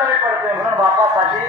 कमी पडतोय म्हणून बापासाठी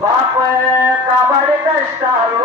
बाप काबाडे कष्टाळू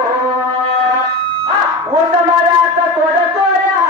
ऊस माऱ्यात तोड तोड्या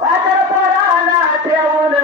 पातर पोरांना ठेवून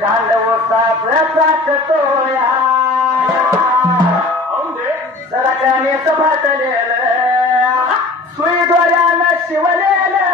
चांद ऊसात टाकतोया सरकाने फाटलेलं सुई दोऱ्यानं शिवलेलं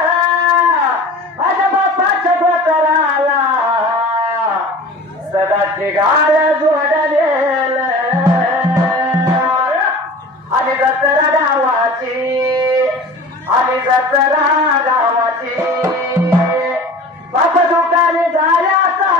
माझ्या बापाच्या बोकराला सदा ठिगाळ जोडलेलं आणि जत्रा गावाची आणि जत्रा गावाची बाप दुकाने जायचा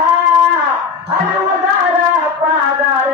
आणि उदार पागार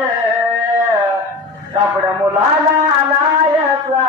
कापड मुलाला लायचा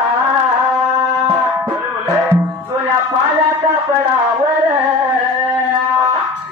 जुन्या पाल्या कापडावर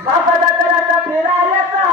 बाप दत्राचा फिरायचा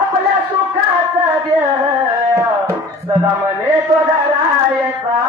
आपल्या सुखाचा देह सदा म्हणे तो धरायचा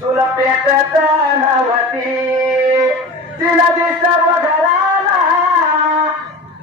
तुला पेटत नव्हती तिला दिसव घराला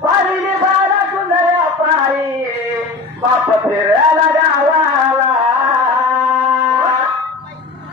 पारिली बारा सुंदर्या पायी बाप फिरायला गावाला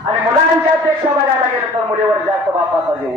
आणि मुलांच्या पेक्षा बघायला गेलं तर मुलीवर जास्त बापाचा जीव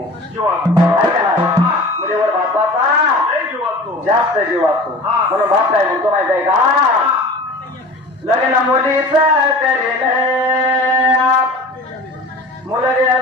मुलीवर बापाचा जास्त जीव असतो म्हणून बाप काय म्हणतो माहिती आहे का लग्न मुलीच करेल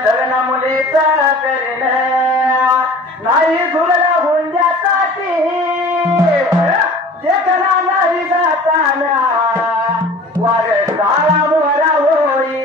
लग्न मुलीच करेल नाही झुलला हुंड्यासाठी देखना नाही जाताना वार सारा मोहरा होई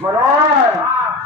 म्हणून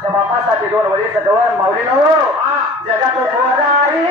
त्या बापासाठी 2 वडीचं गवर माऊली नो जगात मोराई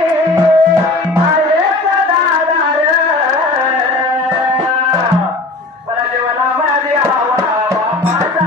जीवनामध्ये हवा बापाचा